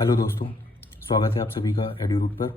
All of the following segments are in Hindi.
हेलो दोस्तों, स्वागत है आप सभी का एड्यू रूट पर।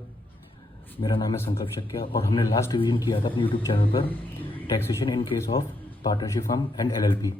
मेरा नाम है संकल्प शक्या और हमने लास्ट रिवीजन किया था अपने यूट्यूब चैनल पर taxation in case of partnership firm and LLP.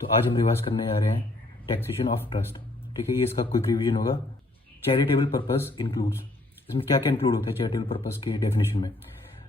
तो आज हम रिवाइज करने जा रहे हैं टैक्सेशन ऑफ ट्रस्ट। ठीक है, ये इसका क्विक रिवीजन होगा। चैरिटेबल पर्पस इंक्लूड्स, इसमें क्या क्या इंक्लूड होता है चैरिटेबल पर्पस के डेफिनेशन में?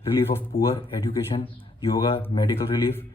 Relief of poor, education, yoga, medical relief,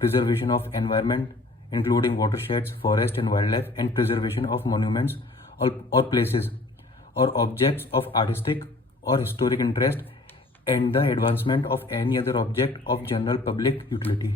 preservation of environment including watersheds, forest and wildlife and preservation of monuments or places or objects of artistic or historic interest and the advancement of any other object of general public utility।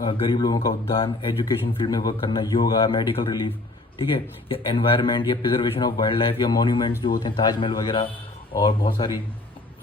गरीब लोगों का उद्यान, एजुकेशन फील्ड में वर्क करना, योगा, मेडिकल रिलीफ, ठीक है, या एनवायरनमेंट या प्रिजर्वेशन ऑफ वाइल्ड लाइफ या मॉन्यूमेंट्स जो होते हैं ताजमहल वगैरह और बहुत सारी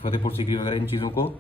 फतेहपुर सीकरी वगैरह, इन चीज़ों को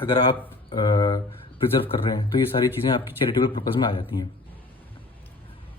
अगर आप प्रिजर्व कर रहे हैं तो ये सारी चीज़ें आपकी चैरिटेबल पर्पज़ में आ जाती हैं।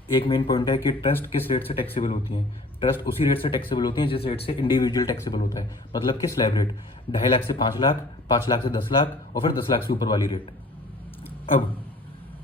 एक मेन पॉइंट है कि ट्रस्ट किस रेट से टैक्सेबल होती हैं। ट्रस्ट उसी रेट से टैक्सेबल होती हैं जिस रेट से इंडिविजुअल टैक्सेबल होता है, मतलब कि स्लैब रेट 2.5 लाख से 5 लाख, 5 लाख से 10 लाख और फिर 10 लाख से ऊपर वाली रेट। अब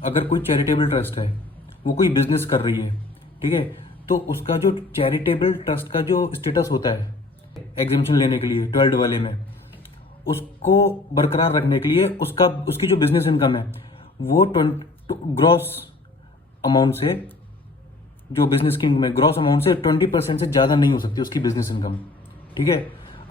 अगर कोई चैरिटेबल ट्रस्ट है, वो कोई बिजनेस कर रही है, ठीक है, तो उसका जो चैरिटेबल ट्रस्ट का जो स्टेटस होता है एग्जेम्पशन लेने के लिए 12 वाले में, उसको बरकरार रखने के लिए उसकी जो बिजनेस इनकम है वो ग्रॉस अमाउंट से, जो बिजनेस की इनकम है ग्रॉस अमाउंट से 20% से ज़्यादा नहीं हो सकती उसकी बिजनेस इनकम। ठीक है,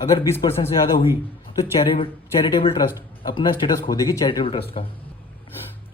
अगर 20% से ज़्यादा हुई तो चैरिटेबल ट्रस्ट अपना स्टेटस खो देगी चैरिटेबल ट्रस्ट का,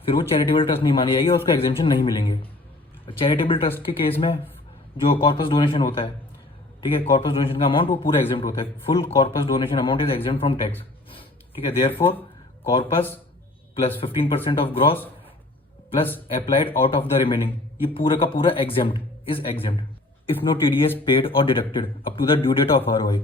फिर वो चैरिटेबल ट्रस्ट नहीं मानी जाएगी और उसको एग्जेम्पशन नहीं मिलेंगे। चैरिटेबल ट्रस्ट के केस में जो कॉर्पस डोनेशन होता है, ठीक है, कॉर्पस डोनेशन का अमाउंट वो पूरा एग्जेम्प्ट होता है। Full corpus donation amount is exempt from tax. ठीक है, therefore corpus plus 15% of gross plus applied out of the remaining, ये पूरा का पूरा exempt is exempt. If no TDS paid और deducted up to the due date of ROI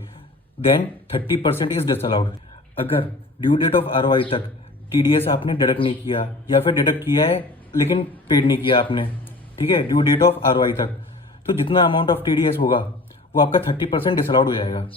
then 30% is disallowed. अगर ड्यू डेट ऑफ आरओआई तक टीडीएस आपने डिडक्ट नहीं किया या फिर डिडक्ट किया है लेकिन पेड नहीं किया आपने, ठीक है, ड्यू डेट ऑफ आरओआई तक, तो जितना अमाउंट ऑफ टीडीएस होगा वो आपका 30% डिसअलाउड हो जाएगा।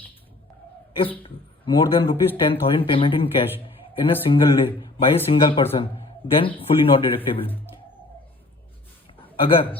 If more then ₹10,000 payment in cash in a single day by a single person then fully not deductible. अगर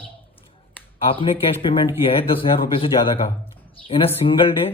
आपने कैश पेमेंट किया है 10,000 रुपए से ज्यादा का in a single day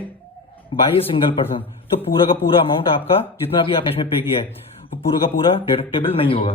by a single person, तो पूरा का पूरा अमाउंट आपका जितना भी आप कैश में पे किया है वो पूरा का पूरा डिडक्टेबल नहीं होगा।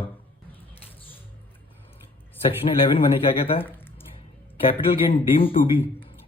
सेक्शन 11(1) क्या कहता है? Capital gain deemed to be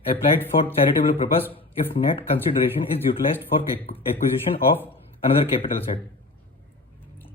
applied for charitable purpose if net consideration is utilized for acquisition of another capital asset.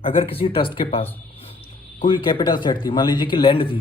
अगर किसी ट्रस्ट के पास कोई कैपिटल सेट थी, मान लीजिए कि लैंड थी,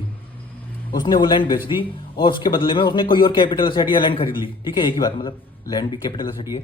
उसने वो लैंड बेच दी और उसके बदले में उसने कोई और कैपिटल सेट या लैंड खरीद ली, ठीक है, एक ही बात, मतलब लैंड भी कैपिटल सेट ही है,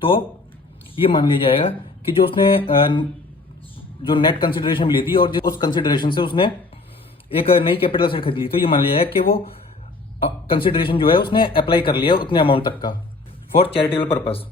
तो ये मान लिया जाएगा कि जो उसने जो नेट कंसिडरेशन ली थी और उस कंसिडरेशन से उसने एक नई कैपिटल सेट खरीद ली, तो ये मान लिया जाएगा कि वो कंसिडरेशन जो है उसने अप्लाई कर लिया उतने अमाउंट तक का फॉर चैरिटेबल पर्पज।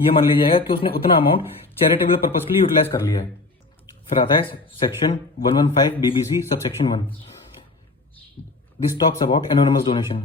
ये मान लिया जाएगा कि उसने उतना अमाउंट चैरिटेबल पर्पज के लिए यूटिलाइज कर लिया है। फिर आता है section 115 BBC subsection 1। This talks about anonymous donation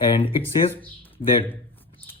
and it says that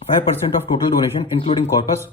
5% of total donation including corpus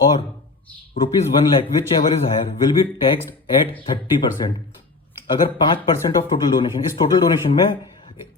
or ₹1 lakh whichever is higher will be taxed at 30%। अगर 5% ऑफ टोटल डोनेशन, इस टोटल डोनेशन में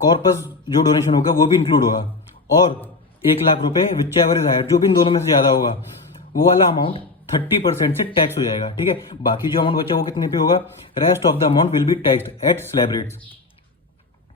कॉर्पस जो डोनेशन होगा वो भी इंक्लूड होगा और 1 लाख रुपए विच एवर इज हायर, जो भी इन दोनों में से ज्यादा होगा, वो वाला अमाउंट 30% से टैक्स हो जाएगा। ठीक है, बाकी जो अमाउंट बचा वो कितने पे होगा? Rest of the amount will be taxed eight slab rates.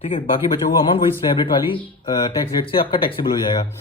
ठीक है, बाकी बचा हुआ अमाउंट वही स्लैब रेट वाली टैक्स रेट से आपका टैक्सेबल हो जाएगा।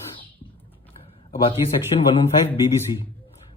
अब आती है सेक्शन 115 बीबीसी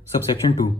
सबसेक्शन 2।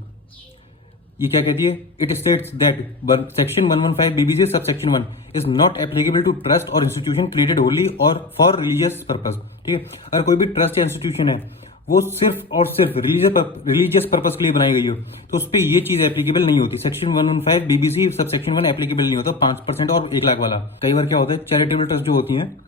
ये क्या कहती है? It states that section 115 BBC subsection 1 is not applicable to trust और इंस्टीट्यूशन क्रिएटेड होली और फॉर रिलीजियस पर्पज। ठीक है, अगर कोई भी ट्रस्ट या इंस्टीट्यूशन है वो सिर्फ और सिर्फ रिलीजियस पर्पस के लिए बनाई गई हो तो उस पर ये चीज एप्लीकेबल नहीं होती। सेक्शन 115 बीबीसी सबसेक्शन 1 एप्लीकेबल नहीं होता 5% और 1 लाख वाला। कई बार क्या होता है, चैरिटेबल ट्रस्ट जो होती हैं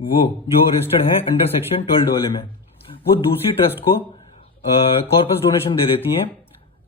वो जो रजिस्टर्ड है अंडर सेक्शन 12 वाले में, वो दूसरी ट्रस्ट को कॉर्पस डोनेशन दे देती हैं,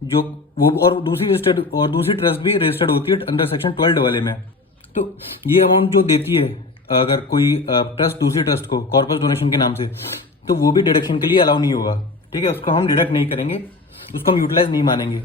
जो वो और दूसरी ट्रस्ट भी रजिस्टर्ड होती है अंडर सेक्शन 12 वाले में। तो ये अमाउंट जो देती है अगर कोई ट्रस्ट दूसरी ट्रस्ट को कॉर्पस डोनेशन के नाम से, तो वो भी डिडक्शन के लिए अलाउ नहीं होगा। ठीक है, उसको हम डिडक्ट नहीं करेंगे, उसको हम यूटिलाइज नहीं मानेंगे,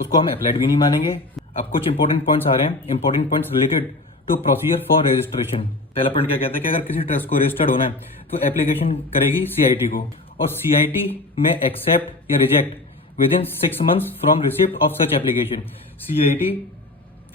उसको हम अप्लाइड भी नहीं मानेंगे। अब कुछ इंपॉर्टेंट पॉइंट्स आ रहे हैं, important points related to procedure for registration. पहला पॉइंट क्या कहता है कि अगर किसी ट्रस्ट को रजिस्टर्ड होना है तो एप्लीकेशन करेगी सीआईटी को, और सीआईटी में एक्सेप्ट या reject with in 6 months from receipt of such application. CIT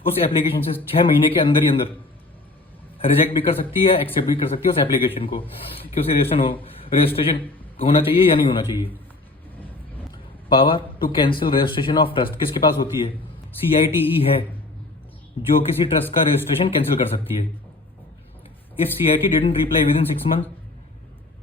उस एप्लीकेशन से 6 महीने के अंदर ही अंदर रिजेक्ट भी कर सकती है, एक्सेप्ट भी कर सकती है उस एप्लीकेशन को कि उसे रजिस्ट्रेशन होना चाहिए या नहीं होना चाहिए। Power to cancel registration of trust किसके पास होती है? सीआईटीई है जो किसी ट्रस्ट का रजिस्ट्रेशन कैंसिल कर सकती है। If CIT didn't reply with in 6 months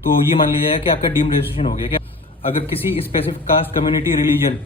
तो ये मान लिया जाए कि आपका डीम रजिस्ट्रेशन हो गया। क्या अगर किसी स्पेसिफिक कास्ट, कम्युनिटी, रिलीजन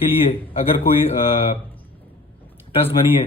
के लिए अगर कोई ट्रस्ट बनी है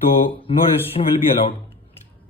तो no registration will be allowed.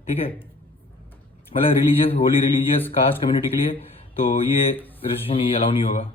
ठीक है, मतलब religious, wholly religious caste community के लिए तो ये रजिस्ट्रेशन ये अलाउ नहीं होगा।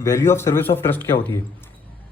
Value of service of trust क्या होती है?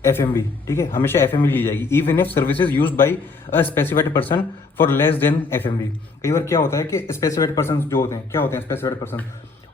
एफएमवी। ठीक है, हमेशा एफएमवी ली जाएगी even if services used by a specified person for less than FMV. कई बार क्या होता है कि स्पेसिफाइड पर्सन जो होते हैं, क्या होते हैं specified person?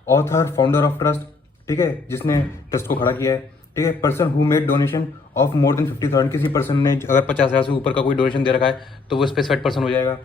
Author, founder of trust, ठीक है, जिसने ट्रस्ट को खड़ा किया है। ठीक है, person who made donation of more than 50,000, किसी पर्सन ने अगर 50,000 से ऊपर का कोई डोनेशन दे रखा है तो वो स्पेसिफाइड पर्सन हो जाएगा।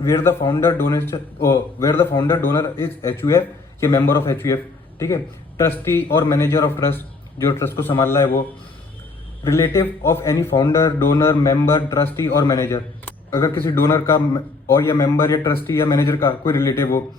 Where the founder donor is HUF या मेंबर ऑफ एचयूएफ। ठीक है, ट्रस्टी और मैनेजर ऑफ ट्रस्ट जो ट्रस्ट को संभाल रहा है वो। Relative of any founder, donor, member, trustee और मैनेजर, अगर किसी डोनर का और या मेंबर या ट्रस्टी या मैनेजर का कोई रिलेटिव हो।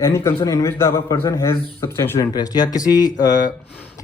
Any concern in which the above person has substantial interest, या किसी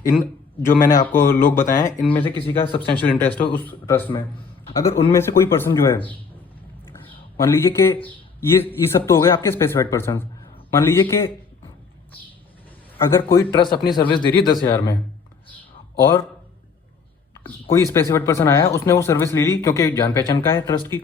इन जो मैंने आपको लोग बताए हैं इनमें से किसी का सब्सटेंशियल इंटरेस्ट हो उस ट्रस्ट में। अगर उनमें से कोई पर्सन जो है, मान लीजिए कि ये सब तो हो गए आपके स्पेसिफाइड पर्सन। मान लीजिए कि अगर कोई ट्रस्ट अपनी सर्विस दे रही है 10,000 में और कोई स्पेसिफाइड पर्सन आया, उसने वो सर्विस ले ली क्योंकि जान पहचान का है ट्रस्ट की,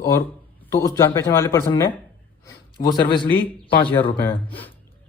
और तो उस जान पहचान वाले पर्सन ने वो सर्विस ली 5,000 रुपए में,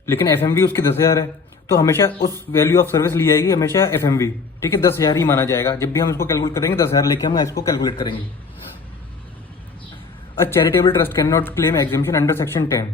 लेकिन एफएमवी उसकी 10,000 है, तो हमेशा उस वैल्यू ऑफ सर्विस ली जाएगी हमेशा एफएमवी। ठीक है, 10,000 ही माना जाएगा। जब भी हम इसको कैलकुलेट करेंगे 10,000 लेके हम इसको कैलकुलेट करेंगे। अ charitable trust can not claim exemption under section 10,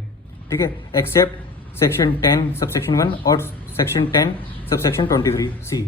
ठीक है, एक्सेप्ट सेक्शन 10 सबसेक्शन 1 और सेक्शन 10 सबसेक्शन 23C,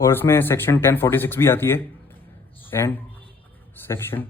और इसमें सेक्शन 1046 भी आती है एंड सेक्शन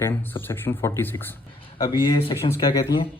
10 सबसेक्शन 46। अब ये सेक्शंस क्या कहती हैं?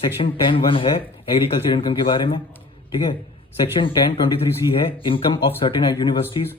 सेक्शन 10(1) है एग्रीकल्चर इनकम के बारे में। ठीक है, सेक्शन 10(23)(c) है income of certain universities,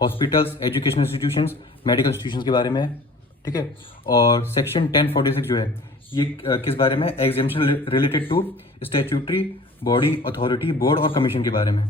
hospitals, educational institutions, medical institutions के बारे में है। ठीक है, और सेक्शन 1046 जो है ये किस बारे में? Exemption related to statutory body, authority, board और कमीशन के बारे में।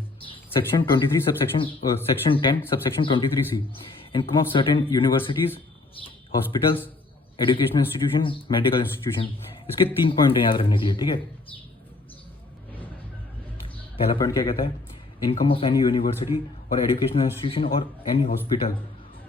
Section 23 section 10 subsection 23C, income of certain universities, hospitals, educational institution, medical institution. इसके 3 पॉइंट याद रखने के लिए। ठीक है, पहला पॉइंट क्या कहता है? इनकम ऑफ एनी यूनिवर्सिटी और एजुकेशनल इंस्टीट्यूशन और एनी हॉस्पिटल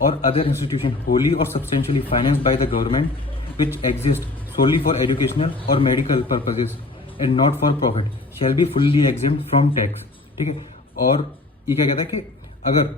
और अदर इंस्टीट्यूशन होली और substantially financed by the government which exist solely for educational और medical purposes and not for profit shall be fully exempt from tax. ठीक है, और ये क्या कहता है कि अगर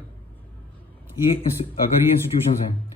ये इंस्टीट्यूशंस हैं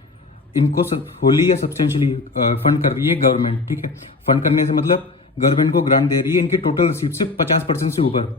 इनको होली या सब्सटेंशियली फंड कर रही है गवर्नमेंट। ठीक है, फंड करने से मतलब गवर्नमेंट को ग्रांट दे रही है इनके टोटल रिसीप्ट से 50% से ऊपर,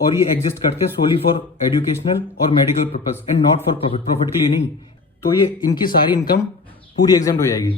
और ये एग्जिस्ट करते हैं सोली फॉर एजुकेशनल और medical purpose and not for profit, profit के लिए नहीं, तो ये इनकी सारी इनकम पूरी एग्जेम्प्ट हो जाएगी।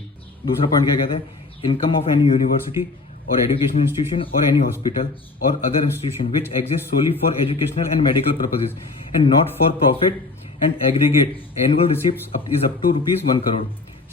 दूसरा पॉइंट क्या कहता है? इनकम ऑफ एनी यूनिवर्सिटी और एजुकेशनल इंस्टीट्यूशन और एनी हॉस्पिटल और other institution which exist solely for educational and medical purposes and not for profit and aggregate annual receipts is up to ₹1 crore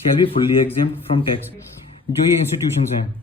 shall be fully exempt from tax. जो ये इंस्टीट्यूशंस हैं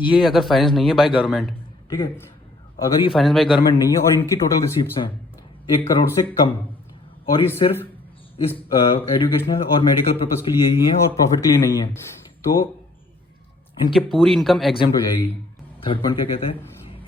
ये अगर फाइनेंस नहीं है बाय गवर्नमेंट, ठीक है, अगर ये फाइनेंस बाय गवर्नमेंट नहीं है और इनकी टोटल रिसीप्ट्स हैं 1 करोड़ से कम, और ये सिर्फ इस एजुकेशनल और मेडिकल पर्पज के लिए ही है और प्रॉफिट के लिए नहीं है, तो इनकी पूरी इनकम एग्जेम्प्ट हो जाएगी। थर्ड पॉइंट क्या कहता है?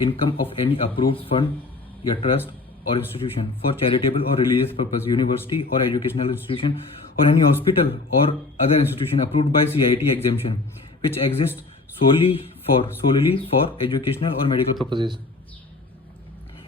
Income of any approved fund या ट्रस्ट और इंस्टीट्यूशन फॉर चैरिटेबल और रिलीजियस पर्पज, यूनिवर्सिटी और एजुकेशनल इंस्टीट्यूशन और एनी हॉस्पिटल और other institution approved by CIT exemption which exist solely for educational or medical purposes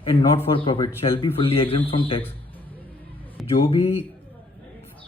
and not for profit shall be fully exempt from tax। जो भी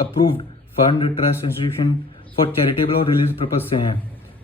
approved fund, trust, institution for charitable और रिलीजियस पर्पज से हैं,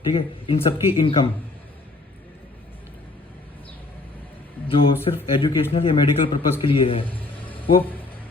ठीक है, इन सबकी इनकम जो सिर्फ एजुकेशनल या मेडिकल पर्पस के लिए है वो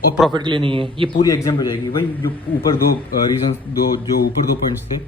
और प्रॉफिट के लिए नहीं है, ये पूरी एग्जाम हो जाएगी। वही जो ऊपर दो रीजन जो ऊपर दो पॉइंट्स थे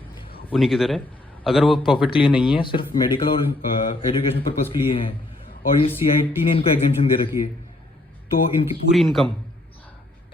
उन्हीं की तरह, अगर वो प्रॉफिट के लिए नहीं है, सिर्फ मेडिकल और एजुकेशन पर्पस के लिए हैं और ये CIT ने इनको एग्जामेशन दे रखी है, तो इनकी पूरी इनकम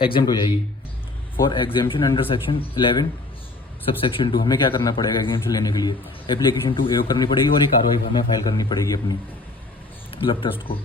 एग्जाम्प्ट हो जाएगी। फॉर एग्जामेशन अंडर सेक्शन 11 सबसेक्शन 2 हमें क्या करना पड़ेगा एग्जामेशन लेने के लिए? एप्लीकेशन टू AO करनी पड़ेगी और एक ROI हमें फाइल करनी पड़ेगी अपनी मतलब ट्रस्ट को।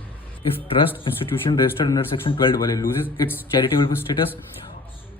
If trust institution registered under section 12 वाले लूजेज इट्स चैरिटेबल स्टेटस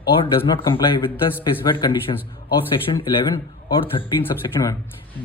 और does not comply with the specified conditions of section 11 or 13 subsection 1,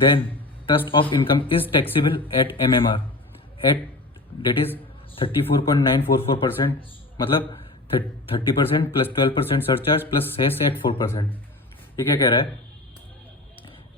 then trust of income is taxable at MMR at that is 34.944%, मतलब 30% plus 12% surcharge plus cess at 4%। ये क्या कह रहा है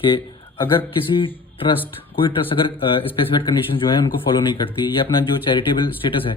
कि अगर किसी कोई ट्रस्ट अगर स्पेसिफाइड कंडीशन जो है उनको फॉलो नहीं करती या अपना जो चैरिटेबल स्टेटस है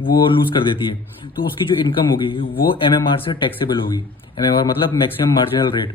वो लूज कर देती है, तो उसकी जो इनकम होगी वो MMR से टैक्सेबल होगी। MMR मतलब मैक्सिमम मार्जिनल रेट,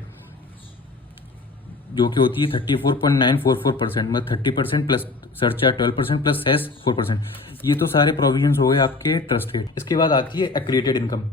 जो कि होती है 34.944%, मतलब 30% प्लस सरचार्ज 12% प्लस सेस 4%। ये तो सारे प्रोविजंस हो गए आपके ट्रस्ट के। इसके बाद आती है एक्रीडेटेड इनकम।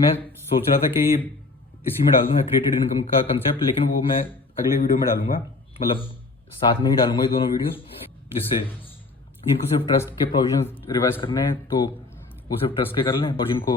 मैं सोच रहा था कि इसी में डाल दूं एक्रीडेटेड इनकम का कंसेप्ट, लेकिन वो मैं अगले वीडियो में डालूंगा, मतलब साथ में ही डालूंगा ये दोनों वीडियोस, जिससे जिनको सिर्फ ट्रस्ट के प्रोविजन रिवाइज करने हैं तो वो सिर्फ ट्रस्ट के कर लें, और जिनको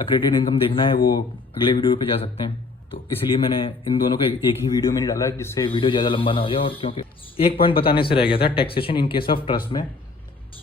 एक्रीडेटेड इनकम देखना है वो अगले वीडियो पे जा सकते हैं। तो इसलिए मैंने इन दोनों को एक ही वीडियो में नहीं डाला, जिससे वीडियो ज़्यादा लंबा ना हो जाए। और क्योंकि एक पॉइंट बताने से रह गया था, taxation in case of trust में,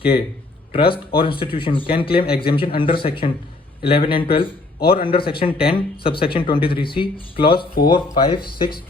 कि ट्रस्ट और institution can claim exemption under section 11 and 12 और under section 10 subsection 23C clause 4, 5, 6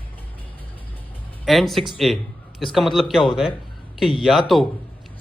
and 6A। इसका मतलब क्या होता है कि या तो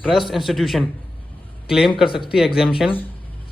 ट्रस्ट इंस्टीट्यूशन क्लेम कर सकती है एग्जेम्पशन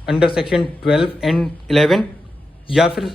अंडर सेक्शन 12 एंड 11, या फिर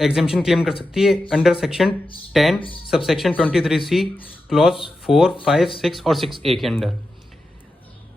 एग्जेम्पशन क्लेम कर सकती है under section 10 subsection 23C clause 4, 5, 6 और 6A के अंडर।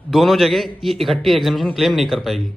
दोनों जगह ये इकट्ठी एग्जेम्पशन क्लेम नहीं कर पाएगी,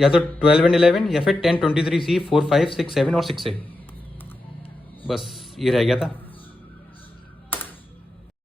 या तो 12 एंड 11 या फिर 10, 23C, 4, 5, 6, 7 और 6A। बस ये रह गया था।